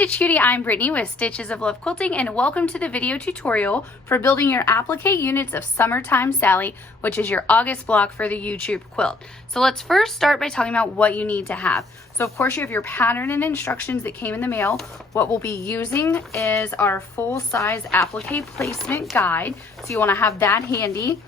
Stitch Cutie, I'm Brittany with Stitches of Love Quilting, and welcome to the video tutorial for building your applique units of Summertime Sally, which is your August block for the Ewe Troupe quilt. So let's first start by talking about what you need to have. So of course you have your pattern and instructions that came in the mail. What we'll be using is our full-size applique placement guide, so you want to have that handy.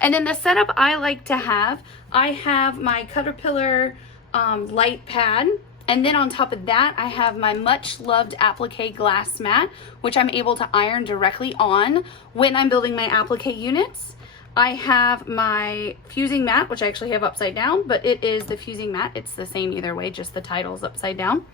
And then the setup I like to have, I have my Caterpillar light pad. And then on top of that, I have my much loved applique glass mat, which I'm able to iron directly on when I'm building my applique units. I have my fusing mat, which I actually have upside down, but it is the fusing mat. It's the same either way, just the title's upside down.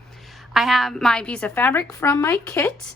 I have my piece of fabric from my kit.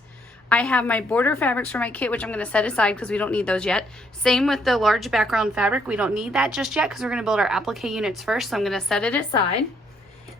I have my border fabrics for my kit, which I'm going to set aside because we don't need those yet. Same with the large background fabric. We don't need that just yet because we're going to build our applique units first, so I'm going to set it aside.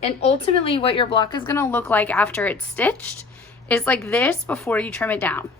And ultimately what your block is going to look like after it's stitched is like this before you trim it down.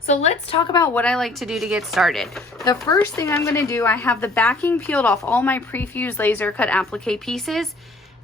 So let's talk about what I like to do to get started. The first thing I'm going to do, I have the backing peeled off all my pre-fused laser cut applique pieces,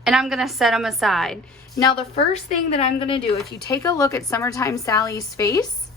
and I'm going to set them aside. Now the first thing that I'm going to do, if you take a look at Summertime Sally's face,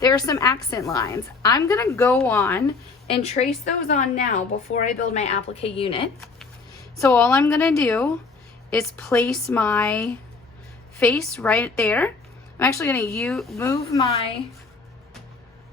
there are some accent lines. I'm going to go on and trace those on now before I build my applique unit. So all I'm going to do is place my face right there. I'm actually going to move my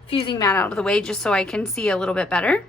fusing mat out of the way just so I can see a little bit better.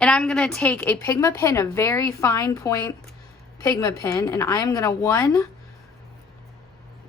And I'm going to take a Pigma pin, a very fine point Pigma pin, and I'm going to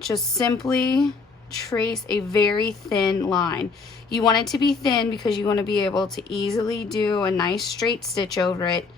just simply trace a very thin line. You want it to be thin because you want to be able to easily do a nice straight stitch over it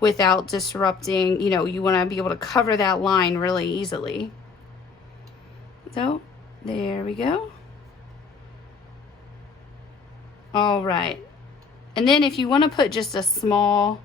without disrupting, you want to be able to cover that line really easily. So there we go. All right. And then if you want to put just a small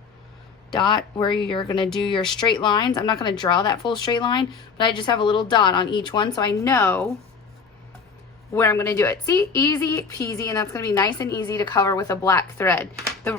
dot where you're going to do your straight lines, I'm not going to draw that full straight line, but I just have a little dot on each one so I know where I'm going to do it. See, easy peasy, and that's going to be nice and easy to cover with a black thread.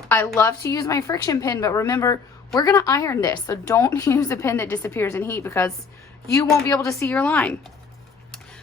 I love to use my friction pin, but remember, we're going to iron this, so don't use a pin that disappears in heat because you won't be able to see your line.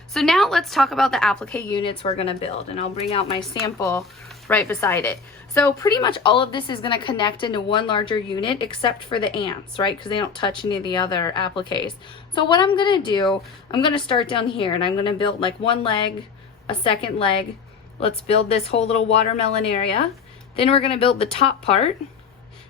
So now let's talk about the applique units we're going to build, and I'll bring out my sample right beside it. So pretty much all of this is going to connect into one larger unit except for the ants, right? Because they don't touch any of the other appliques. So what I'm going to do, I'm going to start down here and I'm going to build like one leg, a second leg. Let's build this whole little watermelon area. Then we're going to build the top part.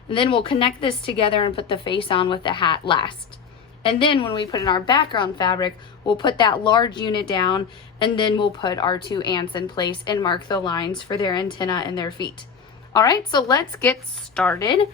And then we'll connect this together and put the face on with the hat last. And then when we put in our background fabric, we'll put that large unit down, and then we'll put our two ants in place and mark the lines for their antenna and their feet. All right, so let's get started.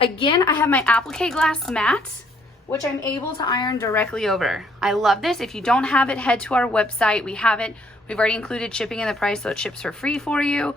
Again, I have my applique glass mat, which I'm able to iron directly over. I love this. If you don't have it, head to our website. We have it. We've already included shipping in the price, so it ships for free for you.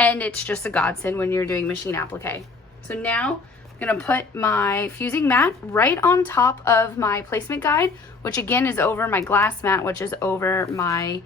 And it's just a godsend when you're doing machine applique. So now I'm going to put my fusing mat right on top of my placement guide, which again is over my glass mat, which is over my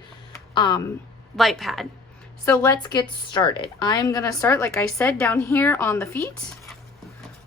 light pad. So let's get started. I'm going to start, like I said, down here on the feet. So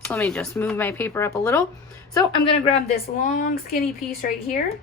let me just move my paper up a little. So I'm going to grab this long skinny piece right here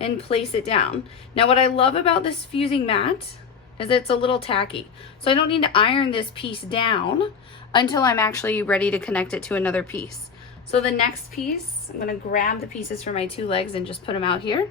and place it down. Now what I love about this fusing mat is it's a little tacky. So I don't need to iron this piece down until I'm actually ready to connect it to another piece. So the next piece, I'm gonna grab the pieces for my two legs and just put them out here.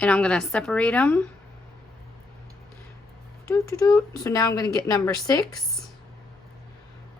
And I'm gonna separate them. So now I'm gonna get number 6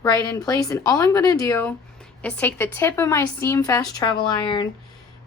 right in place. And all I'm gonna do is take the tip of my Steam Fast travel iron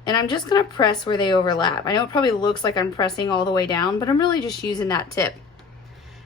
and I'm just gonna press where they overlap. I know it probably looks like I'm pressing all the way down, but I'm really just using that tip.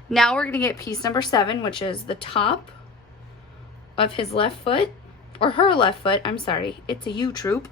Now we're gonna get piece number 7, which is the top of his left foot, or her left foot, I'm sorry, it's a Ewe Troupe.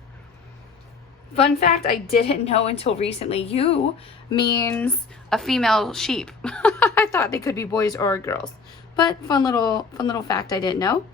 Fun fact, I didn't know until recently, ewe means a female sheep. I thought they could be boys or girls, but fun little fact I didn't know.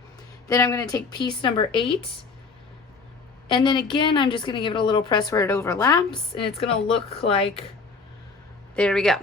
Then I'm gonna take piece number 8, and then again, I'm just going to give it a little press where it overlaps, and it's going to look like, there we go.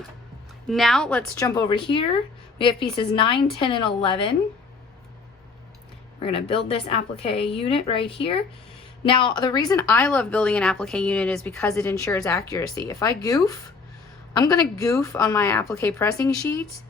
Now let's jump over here. We have pieces 9, 10, and 11. We're going to build this applique unit right here. Now, the reason I love building an applique unit is because it ensures accuracy. If I goof, I'm gonna goof on my applique pressing sheet,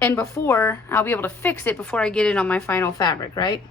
and I'll be able to fix it before I get it on my final fabric, right?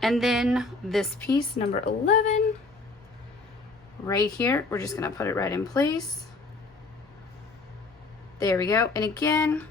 And then this piece, number 11, right here, we're just gonna put it right in place. There we go. And again,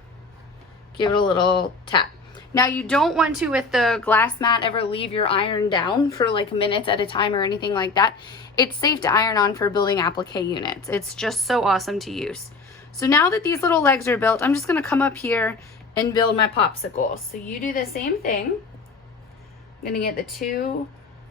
give it a little tap. Now, you don't want to, with the glass mat, ever leave your iron down for like minutes at a time or anything like that. It's safe to iron on for building applique units. It's just so awesome to use. So now that these little legs are built, I'm just gonna come up here and build my popsicles. So you do the same thing. I'm gonna get the 2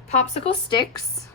popsicle sticks,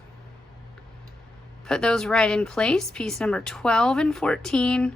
put those right in place, piece number 12 and 14.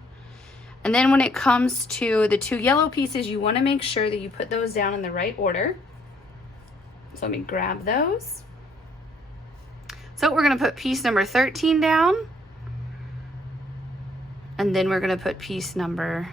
And then when it comes to the 2 yellow pieces, you want to make sure that you put those down in the right order. So let me grab those. So we're going to put piece number 13 down. And then we're going to put piece number,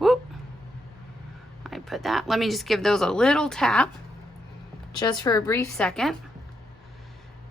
I put that. Let me just give those a little tap just for a brief second.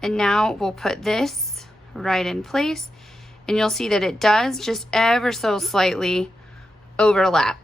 And now we'll put this right in place. And you'll see that it does just ever so slightly overlap.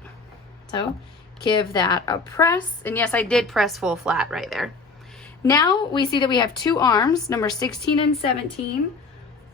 So give that a press. And yes, I did press full flat right there. Now we see that we have 2 arms, number 16 and 17.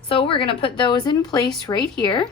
So we're gonna put those in place right here.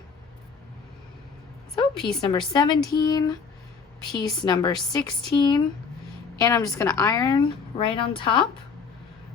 So piece number 17, piece number 16, and I'm just gonna iron right on top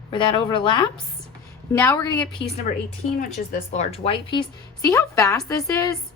where that overlaps. Now we're gonna get piece number 18, which is this large white piece. See how fast this is?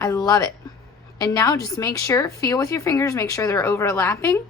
I love it. And now just make sure, feel with your fingers, make sure they're overlapping.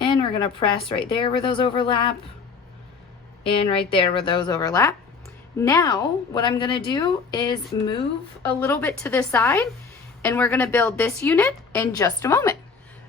And we're gonna press right there where those overlap, and right there where those overlap. Now, what I'm gonna do is move a little bit to the side, and we're gonna build this unit in just a moment.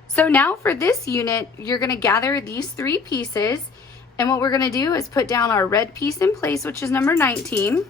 So now for this unit, you're gonna gather these 3 pieces. And what we're gonna do is put down our red piece in place, which is number 19.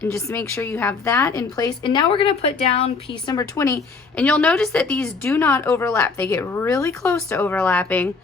And just make sure you have that in place. And now we're gonna put down piece number 20. And you'll notice that these do not overlap. They get really close to overlapping,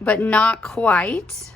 but not quite.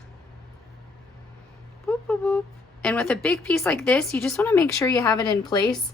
Boop, boop, boop. And with a big piece like this, you just wanna make sure you have it in place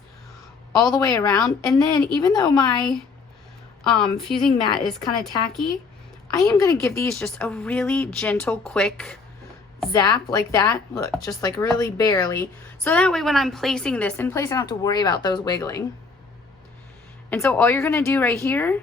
all the way around. And then even though my fusing mat is kind of tacky, I am gonna give these just a really gentle, quick zap like that. Look, just like really barely. So that way when I'm placing this in place, I don't have to worry about those wiggling. And so all you're gonna do right here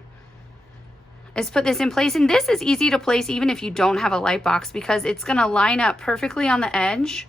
is put this in place. And this is easy to place even if you don't have a light box, because it's gonna line up perfectly on the edge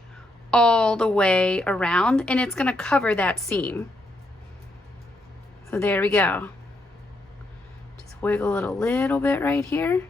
all the way around, and it's gonna cover that seam. So there we go. Just wiggle it a little bit right here.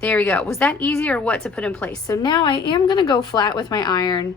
There we go. Was that easy or what to put in place? So now I am gonna go flat with my iron,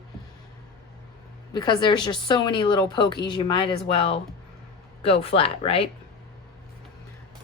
because there's just so many little pokies, you might as well go flat, right?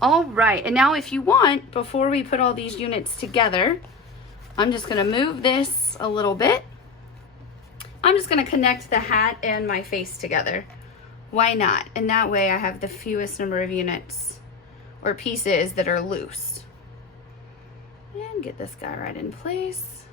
All right, and now if you want, before we put all these units together, I'm just gonna move this a little bit. I'm just gonna connect the hat and my face together. Why not? And that way I have the fewest number of units or pieces that are loose. And get this guy right in place.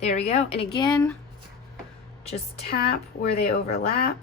There we go. And again, just tap where they overlap.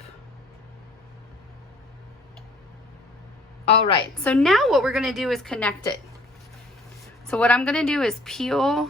All right, so now what we're gonna do is connect it. So what I'm gonna do is peel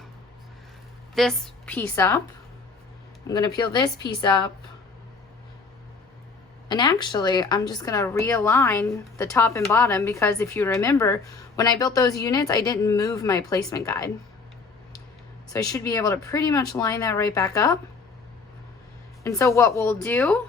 this piece up. I'm gonna peel this piece up. And actually, I'm just gonna realign the top and bottom, because if you remember, when I built those units, I didn't move my placement guide. So I should be able to pretty much line that right back up. And so what we'll do,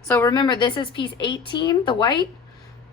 so remember this is piece 18, the white,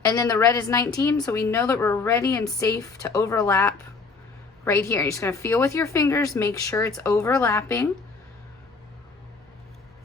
and then the red is 19, so we know that we're ready and safe to overlap right here. You're just gonna feel with your fingers, make sure it's overlapping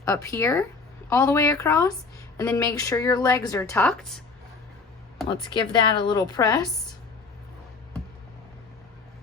up here all the way across, and then make sure your legs are tucked. Let's give that a little press.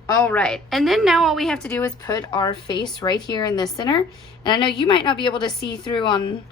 All right, and then now all we have to do is put our face right here in the center. And I know you might not be able to see through on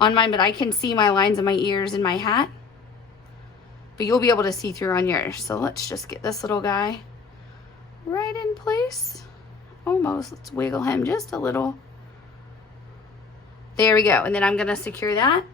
mine, but I can see my lines of my ears and my hat. but you'll be able to see through on yours. So let's just get this little guy right in place. Almost. Let's wiggle him just a little. There we go. And then I'm going to secure that.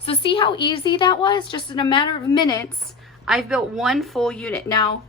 So see how easy that was? Just in a matter of minutes, I've built one full unit. Now,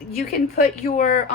you can put your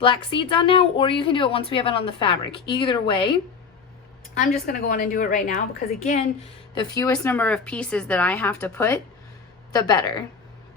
black seeds on now, or you can do it once we have it on the fabric. Either way, I'm just going to go on and do it right now because, again, the fewest number of pieces that I have to put, the better.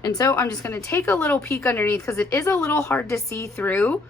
And so I'm just going to take a little peek underneath because it is a little hard to see through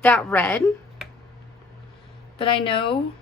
that red. But I know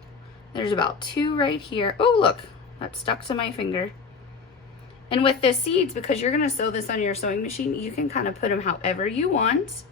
there's about 2 right here. Oh, look, that stuck to my finger. And with the seeds, because you're going to sew this on your sewing machine, you can kind of put them however you want.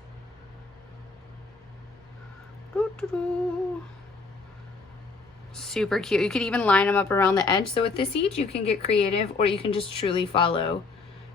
Super cute. You could even line them up around the edge. So with the seeds, you can get creative, or you can just truly follow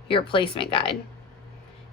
your placement guide.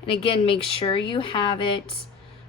And again, make sure you have it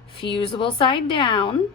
fusible side down.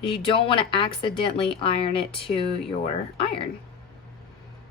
You don't want to accidentally iron it to your iron.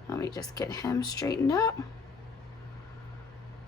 Let me just get him straightened up.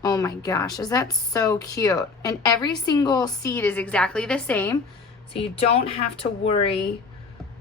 Oh my gosh, is that so cute? And every single seed is exactly the same, so you don't have to worry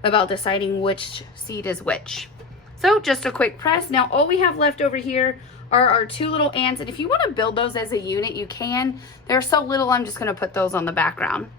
about deciding which seed is which. So just a quick press. Now all we have left over here are our 2 little ants, and if you want to build those as a unit, you can. They're so little, I'm just going to put those on the background.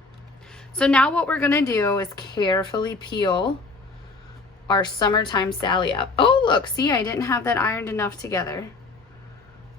So now what we're going to do is carefully peel our Summertime Sally up. Oh, look, see, I didn't have that ironed enough together.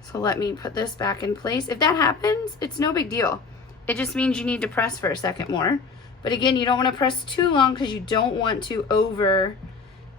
So let me put this back in place. If that happens, it's no big deal. It just means you need to press for a second more. But again, you don't want to press too long because you don't want to over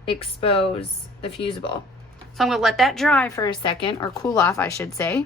expose the fusible. So I'm going to let that dry for a second, or cool off, I should say.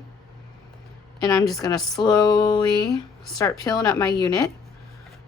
And I'm just going to slowly start peeling up my unit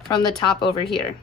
from the top over here.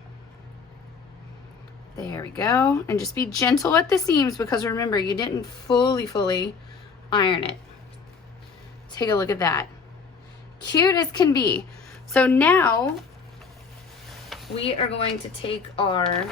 There we go. And just be gentle at the seams because remember, you didn't fully iron it. Take a look at that. Cute as can be. So now we are going to take our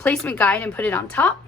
placement guide and put it on top.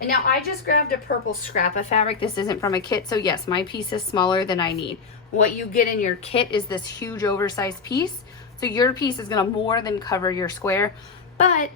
And now I just grabbed a purple scrap of fabric. This isn't from a kit, so yes, my piece is smaller than I need. What you get in your kit is this huge oversized piece. So your piece is gonna more than cover your square. But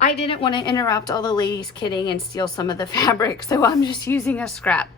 I didn't want to interrupt all the ladies kitting and steal some of the fabric, so I'm just using a scrap.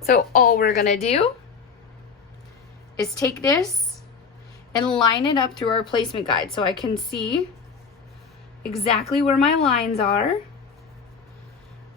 So all we're gonna do is take this and line it up through our placement guide so I can see exactly where my lines are,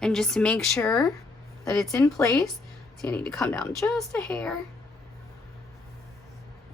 and just to make sure that it's in place. See, I need to come down just a hair.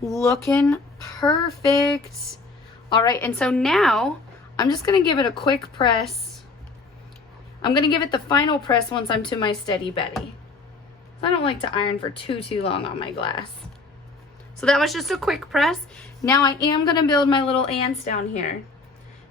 Looking perfect. All right, and so now I'm just gonna give it a quick press. I'm gonna give it the final press once I'm to my Steady Betty. I don't like to iron for too long on my glass. So that was just a quick press. Now I am gonna build my little ants down here.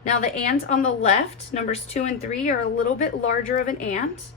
Now the ant on the left, numbers 2 and 3, are a little bit larger of an ant.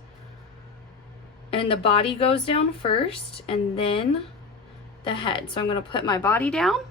And the body goes down first, and then the head. So I'm gonna put my body down,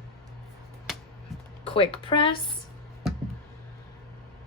quick press,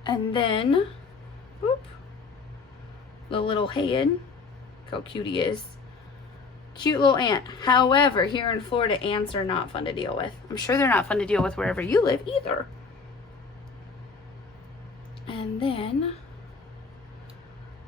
and then, whoop, the little head. Look how cute he is. Cute little ant. However, here in Florida, ants are not fun to deal with. I'm sure they're not fun to deal with wherever you live either. And then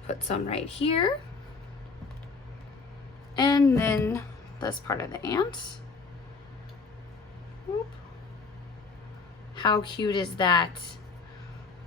put some right here. And then this part of the ant. Whoop. How cute is that?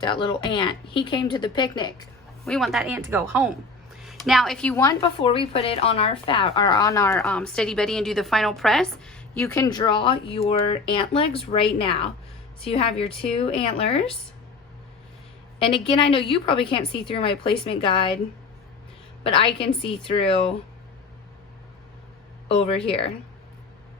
That little ant. He came to the picnic. We want that ant to go home. Now, if you want, before we put it on our Steady Betty and do the final press, you can draw your ant legs right now. So you have your 2 antlers. And again, I know you probably can't see through my placement guide, but I can see through over here.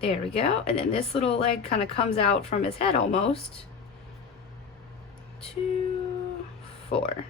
There we go. And then this little leg kind of comes out from his head almost. 2, 4.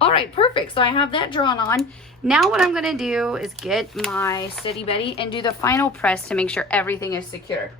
All right, perfect. So I have that drawn on. Now what I'm going to do is get my Steady Betty and do the final press to make sure everything is secure.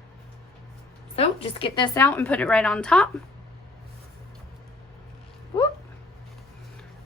So just get this out and put it right on top. Whoop.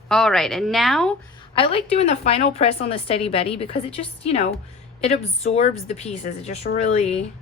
All right, and now I like doing the final press on the Steady Betty because it just, you know, it absorbs the pieces. It just really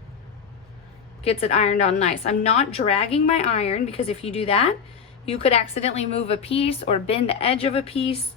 gets it ironed on nice. I'm not dragging my iron because if you do that, you could accidentally move a piece or bend the edge of a piece,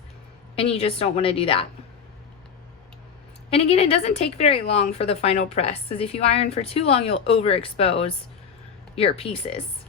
and you just don't want to do that. And again, it doesn't take very long for the final press, because if you iron for too long, you'll overexpose your pieces.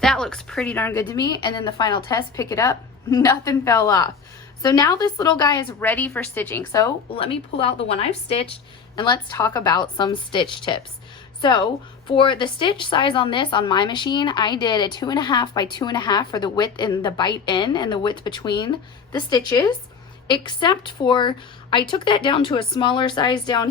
That looks pretty darn good to me. And then the final test, pick it up, nothing fell off. So now this little guy is ready for stitching. So let me pull out the one I've stitched and let's talk about some stitch tips. So for the stitch size on this, on my machine, I did a 2.5 by 2.5 for the width and the bite in and the width between the stitches, except for, I took that down to a smaller size down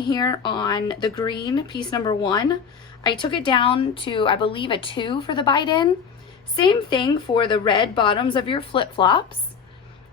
here on the green piece number 1. I took it down to, I believe, a 2 for the bite in. Same thing for the red bottoms of your flip-flops.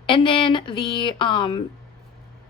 And then the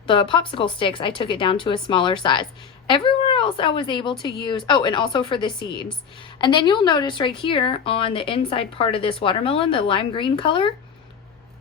popsicle sticks, I took it down to a smaller size. Everywhere else I was able to use, oh, and also for the seeds. And then you'll notice right here on the inside part of this watermelon, the lime green color,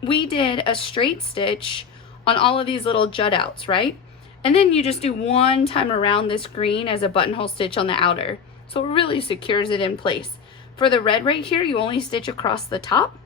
we did a straight stitch on all of these little jut outs, right? And then you just do one time around this green as a buttonhole stitch on the outer. So it really secures it in place. For the red right here, you only stitch across the top.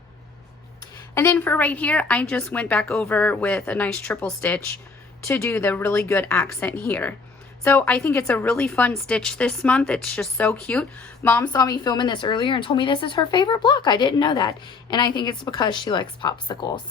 And then for right here, I just went back over with a nice triple stitch to do the really good accent here. So I think it's a really fun stitch this month. It's just so cute. Mom saw me filming this earlier and told me this is her favorite block. I didn't know that. And I think it's because she likes popsicles.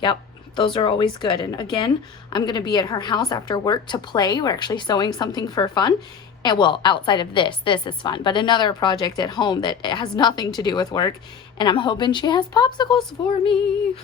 Yep, those are always good. And again, I'm gonna be at her house after work to play. We're actually sewing something for fun. And well, outside of this is fun, but another project at home that has nothing to do with work. And I'm hoping she has popsicles for me.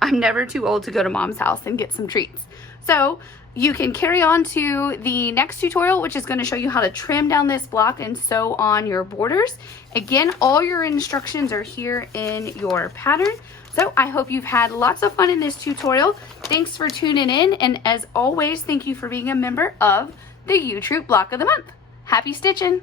I'm never too old to go to Mom's house and get some treats. So you can carry on to the next tutorial, which is going to show you how to trim down this block and sew on your borders. Again, all your instructions are here in your pattern. So I hope you've had lots of fun in this tutorial. Thanks for tuning in. And as always, thank you for being a member of the Ewe Troupe Block of the Month. Happy stitching!